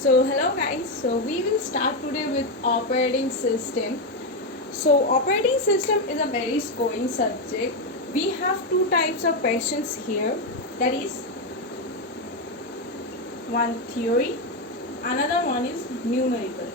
So hello guys, so we will start today with operating system. So operating system is a very scoring subject. We have two types of questions here, that is one theory, another one is numerical.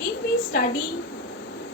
If we study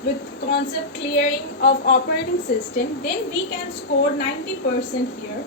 with concept clearing of operating system, then we can score 90% here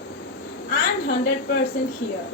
and 100% here,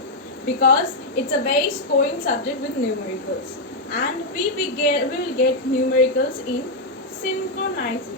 because it's a very scoring subject with numericals, and we will get numericals in synchronizing.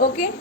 Okay,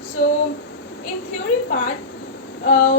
so in theory part,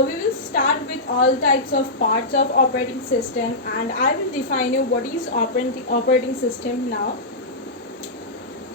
we will start with all types of parts of operating system, and I will define you what is operating system now.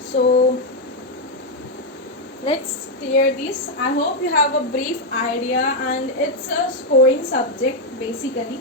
So let's clear this. I hope you have a brief idea, and it's a scoring subject basically.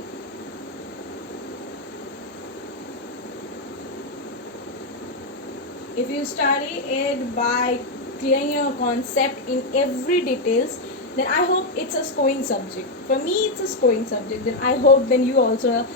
If you study it by clearing your concept in every details, then I hope it's a scoring subject. For me it's a scoring subject, then I hope then you also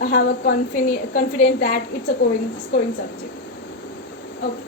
have a confident that it's a scoring subject. Okay.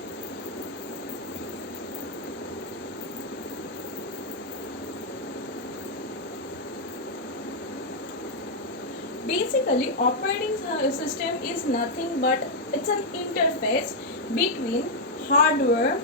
Basically, operating system is nothing but it's an interface between hardware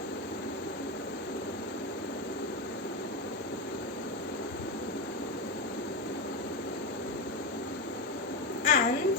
and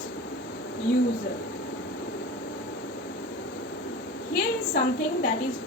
user. Here is something that is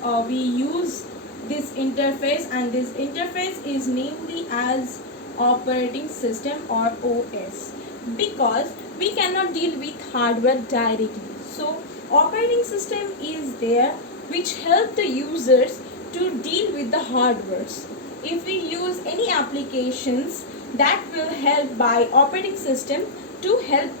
we use this interface, and this interface is namely as operating system or OS, because we cannot deal with hardware directly. So operating system is there which help the users to deal with the hardwares. If we use any applications, that will help by operating system to help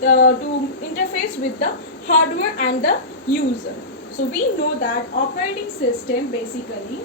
to interface with the hardware and the user. So we know that operating system basically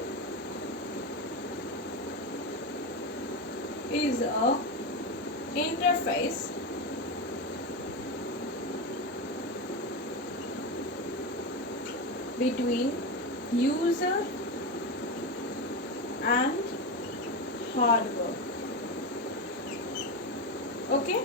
is a interface between user and hardware. Okay,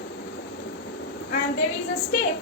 and there is a step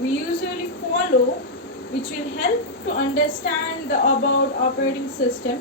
we usually follow which will help to understand about operating system.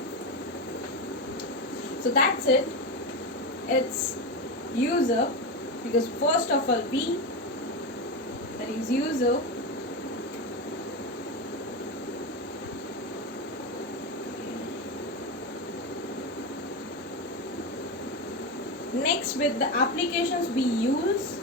So that's it. It's user, because first of all B, that is user, next with the applications we use,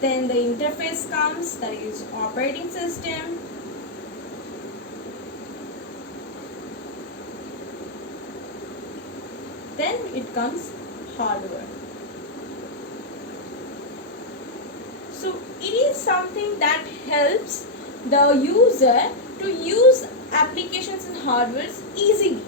then the interface comes, that is operating system, then it comes hardware. So it is something that helps the user to use applications and hardware easily.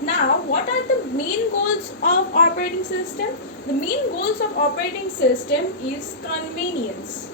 Now, what are the main goals of operating system? The main goals of operating system is convenience.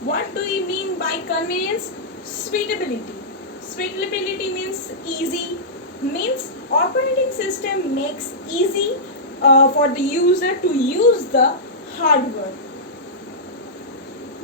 What do you mean by convenience? Suitability. Suitability means easy, means operating system makes easy for the user to use the hardware.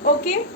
Okay.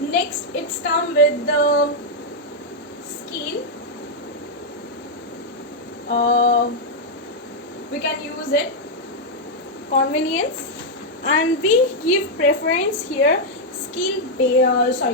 Next, it's come with the skill. We can use it convenience, and we give preference here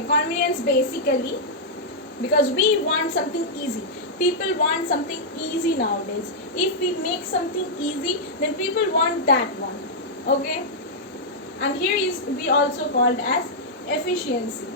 convenience basically, because we want something easy. People want something easy nowadays. If we make something easy, then people want that one. Okay, and here is we also called as efficiency.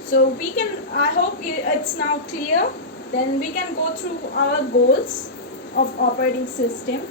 So we can, I hope it's now clear. Then we can go through our goals of operating system.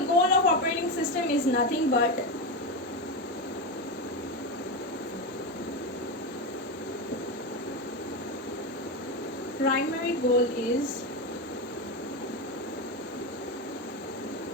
the goal of operating system is nothing but primary goal is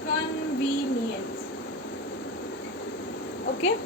convenience. Okay.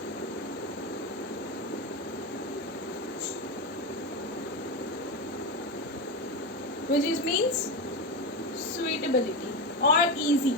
Which is means suitability or easy.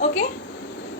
Okay.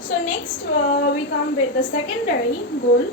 So next we come with the secondary goal,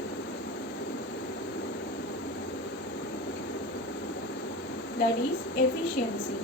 that is efficiency,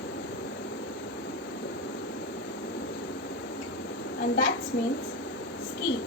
and that means speed.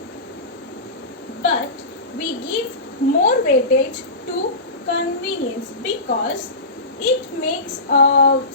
But we give more weightage to convenience because it makes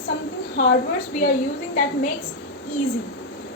something hardware we are using that makes easy,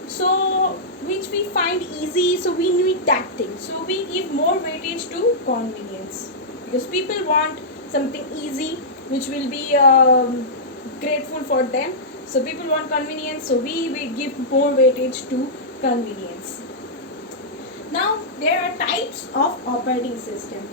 so which we find easy, so we need that thing, so we give more weightage to convenience because people want something easy which will be grateful for them, so people want convenience, so we give more weightage to convenience. Now there are types of operating system.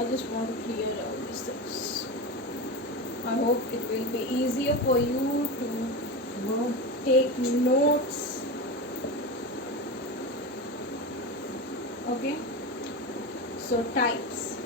I just want to clear all these things. I hope it will be easier for you to take notes. Okay. So types.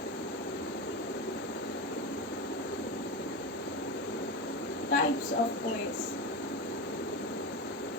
Types of OS.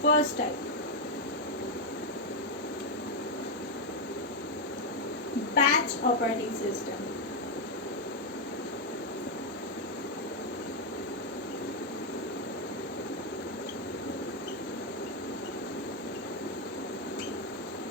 First type, batch operating system.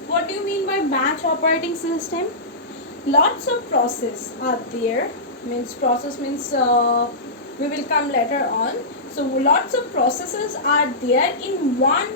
What do you mean by batch operating system? Lots of process are there, means process means we will come later on. So lots of processes are there in one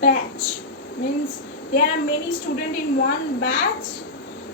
batch, means there are many students in one batch,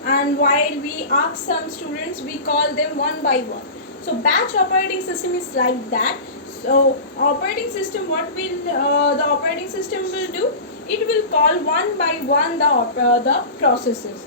and while we ask some students we call them one by one. So batch operating system is like that. So operating system, what will the operating system will do? It will call one by one the processes.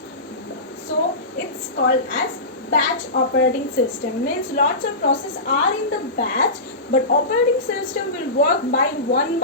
So it's called as batch operating system, means lots of processes are in the batch, but operating system will work by one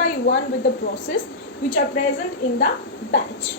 with the process which are present in the batch.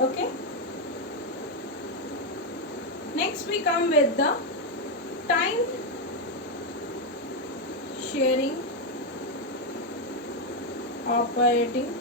Okay. Next we come with the time sharing operating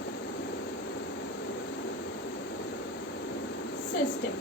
system.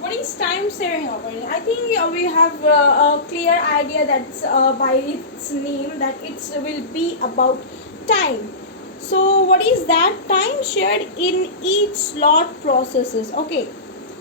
What is time sharing operating? I think we have a clear idea that's by its name that it will be about time. So what is that? Time shared in each slot processes. Okay,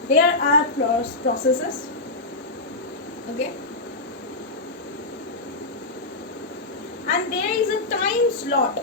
there are processes. Okay, and there is a time slot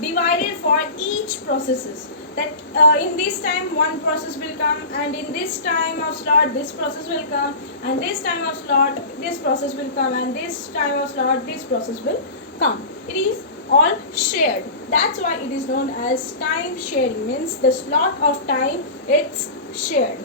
divided for each processes, that in this time one process will come, and in this time of slot this process will come, and this time of slot this process will come, and this time of slot this process will come. It is all shared. That's why it is known as time sharing, means the slot of time it's shared.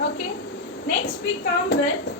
Okay. Next we come with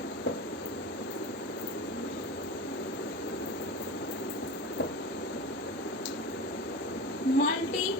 multi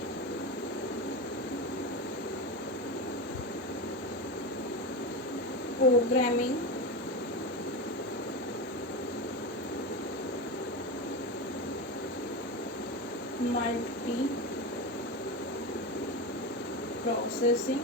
programming multi processing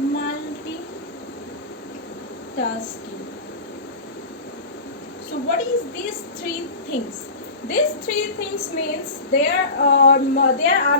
multitasking. So what is these three things? These three things means there are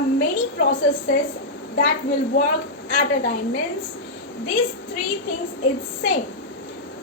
many processes that will work at a time, means these three things is same,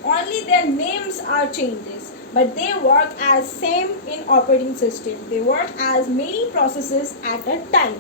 only their names are changes. but they work as same in operating system. They work as many processes at a time.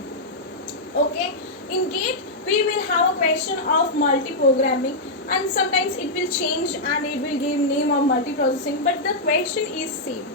Okay, in GATE we will have a question of multi-programming, and sometimes it will change and it will give name of multiprocessing, but the question is same.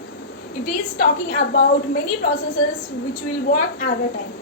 It is talking about many processes which will work at a time.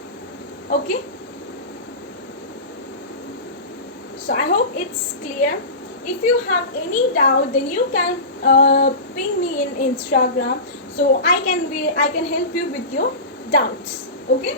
Okay, so I hope it's clear. If you have any doubt, then you can ping me in Instagram, so I can help you with your doubts. Okay,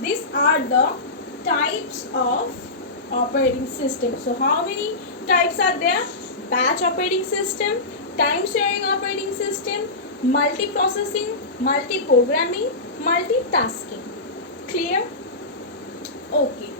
these are the types of operating system. So how many types are there? Batch operating system, time sharing operating system, multiprocessing, multi-programming, multitasking. Clear? Okay,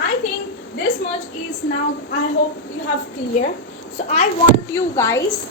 I think this much is now, I hope you have clear. So I want you guys,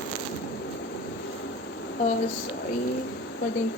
sorry for the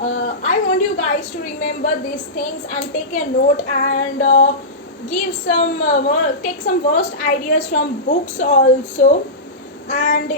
I want you guys to remember these things and take a note, and give some take some worst ideas from books also. And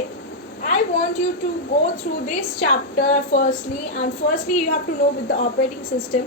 I want you to go through this chapter firstly, and firstly you have to know with the operating system.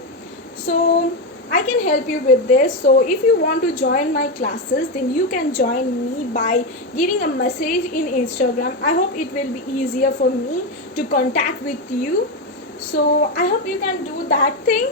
So I can help you with this. So if you want to join my classes, then you can join me by giving a message in Instagram. I hope it will be easier for me to contact with you. So I hope you can do that thing,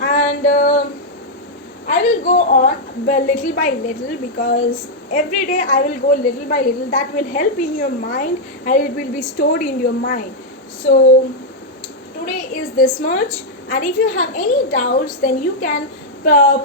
and I will go on little by little, because every day I will go little by little. That will help in your mind and it will be stored in your mind. So today is this much, and if you have any doubts, then you can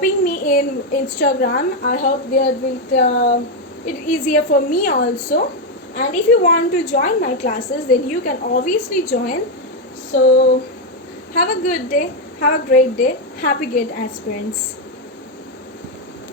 ping me in Instagram. I hope that will it easier for me also. And if you want to join my classes, then you can obviously join. So have a good day, have a great day, happy GATE aspirants.